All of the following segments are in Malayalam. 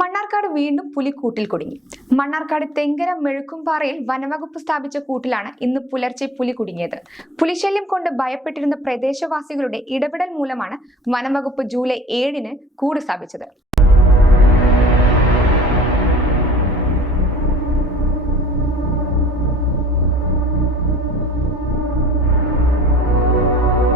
മണ്ണാർക്കാട് വീണ്ടും പുലി കൂട്ടിൽ കുടുങ്ങി. മണ്ണാർക്കാട് തെങ്കര മെഴുക്കുംപാറയിൽ വനവകുപ്പ് സ്ഥാപിച്ച കൂട്ടിലാണ് ഇന്ന് പുലർച്ചെ പുലി കുടുങ്ങിയത്. പുലിശല്യം കൊണ്ട് ഭയപ്പെട്ടിരുന്ന പ്രദേശവാസികളുടെ ഇടപെടൽ മൂലമാണ് വനംവകുപ്പ് ജൂലൈ 7-ന് കൂട് സ്ഥാപിച്ചത്.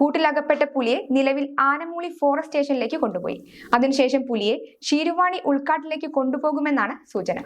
കൂട്ടിലകപ്പെട്ട പുലിയെ നിലവിൽ ആനമൂളി ഫോറസ്റ്റ് സ്റ്റേഷനിലേക്ക് കൊണ്ടുപോയി. അതിനുശേഷം പുലിയെ ശീരുവാണി ഉൾക്കാട്ടിലേക്ക് കൊണ്ടുപോകുമെന്നാണ് സൂചന.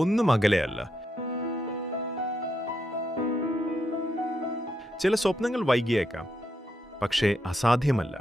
ഒന്നും അകലെയല്ല. ചില സ്വപ്നങ്ങൾ വൈകിയേക്കാം, പക്ഷേ അസാധ്യമല്ല.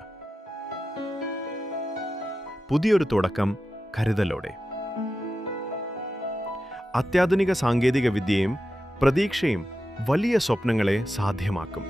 പുതിയൊരു തുടക്കം കരുതലോടെ. അത്യാധുനിക സാങ്കേതിക വിദ്യയും പ്രതീക്ഷയും വലിയ സ്വപ്നങ്ങളെ സാധ്യമാക്കും.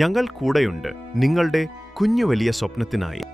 ഞങ്ങൾ കൂടെയുണ്ട് നിങ്ങളുടെ കുഞ്ഞു വലിയ സ്വപ്നത്തിനായി.